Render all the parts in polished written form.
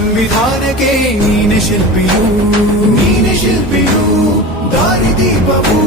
ಸಂವಿಧಾನಕ್ಕೆ ನೀನೆ ಶಿಲ್ಪಿಯು ದಾರಿದೀಪವು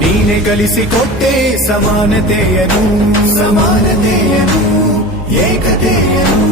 ನೀನೆ ಕಲಿಸಿಕೊಟ್ಟೆ ಸಮಾನತೆಯನು ಏಕತೆಯನು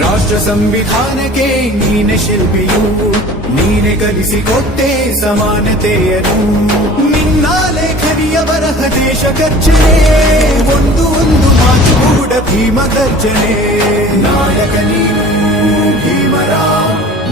ರಾಷ್ಟ್ರ ಸಂವಿಧಾನಕ್ಕೆ ನೀನೆ ಶಿಲ್ಪಿಯು ನೀನೆ ಕಲಿಸಿಕೊಟ್ಟೆ ಸಮಾನತೆಯನು ನಿನ್ನ ಲೇಖನಿಯ ಬರಹ ದೇಶ ಗರ್ಜನೆ ಒಂದು ಮಾತು ಕೂಡ ಭೀಮ ಗರ್ಜನೆ ನಾಯಕ ನೀನು ಭೀಮರ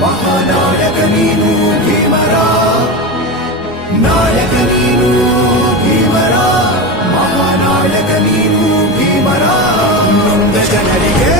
ಮಹಾನಾಯಕ ನೀನು ಭೀಮರ ನಾಯಕ ನೀನು ಭೀಮರ ಮಹಾನಾಯಕ ನೀನು ಭೀಮರ ನೊಂದ ಜನರಿಗೆ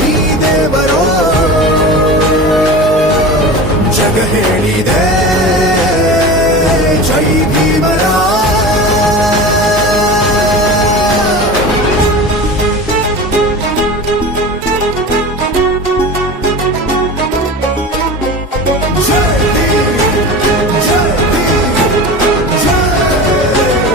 ನೀ ದೇವರೋ ಜಗ ಹೇಳಿದೆ ಜೈ ಭೀಮರ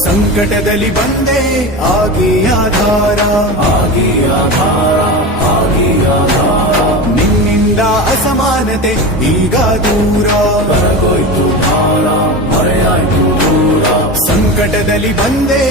ಸಂಕಟದಲ್ಲಿ ಬಂದೆ ಆಗಿ ಆಧಾರ ನಿನ್ನಿಂದ ಅಸಮಾನತೆ ಈಗ ದೂರ ಬರಗೋಯ್ತು ಭಾರ ಮರೆಯಾಯ್ತು ದೂರ ಸಂಕಟದಲ್ಲಿ ಬಂದೆ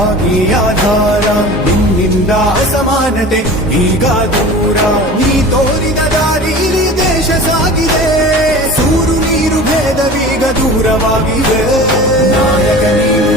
ಆಗಿ ಆಧಾರ ನಿನ್ನಿಂದ ಅಸಮಾನತೆ ಈಗ ದೂರ ನೀ ತೋರಿದ ದಾರಿಲಿ ದೇಶ ಸಾಗಿದೆ ಸೂರು ನೀರು ಭೇದವೀಗ ದೂರವಾಗಿದೆ ನಾಯಕ ನೀನು